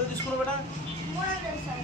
ఎంత తీసుకున్నావు బేటా? 300 సార్.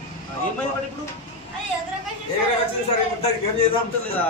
ఏమైంది బేట ఇప్పుడు? అది ఎగరకొచ్చింది సార్ మొత్తానికి ఏం చేద్దాం లేదా?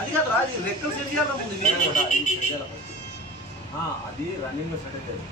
అది కాదు అది రెక్కలు సెట్ చేయాలి ముందు అది రన్నింగ్ లో సెట్ అవుతుంది.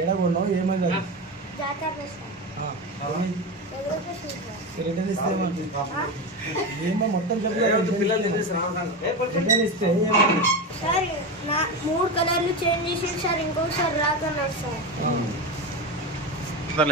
ఏడగొన్నావు ఏమైంది అది? జాతర సార్. ఎగరకొచ్చింది సార్. రిటర్న్ ఇస్తే ఏమో మొత్తం పిల్లలు రిటర్న్ ఇస్తే ఏమైంది? సార్ నా 3 కలర్లు చేంజ్ చేసి సార్ ఇంకొకసారి రాకన్నారు సార్.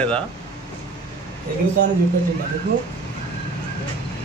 లేదా ఎగురుతాను చూపించండి అందుకు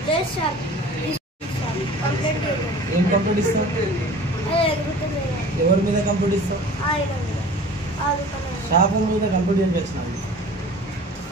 లేదు సార్. కంప్లీట్ ఏం కంప్లీట్ ఇస్తావు? ఎగురుతుంది ఎవరి మీద కంప్లీట్ ఇస్తావు? షాప్ మీద కంప్లీట్ చేయించినావు.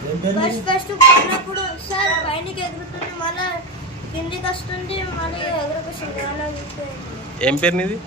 ఏం పేరు నీది? ఫస్ట్ పోయినప్పుడు సార్ పైనకి ఎగురుతుంది మళ్ళీ కిందికి వస్తుంది మళ్ళీ ఎగురకొస్తుంది అలా ఏం పేరు నీది?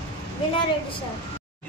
వినారెడ్డి సార్.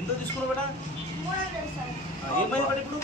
ఎంత తీసుకున్నావు బేటా? 300 సార్. ఏమైంది బేట ఇప్పుడు?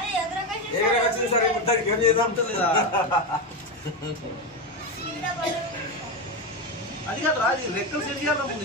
అది ఎగరకొచ్చింది సార్ మొత్తానికి ఏం చేద్దాం లేదా? అది కాదు అది రెక్కలు సెట్ చేయాలి ముందు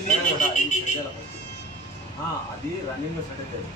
అది రన్నింగ్ లో సెట్ అవుతుంది.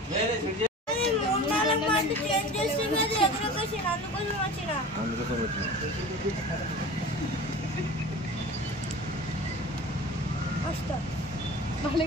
చేంజ్ చేస్తే అది ఎగురకొచ్చింది అందుకోసం వచ్చిన వస్తా మళ్ళీ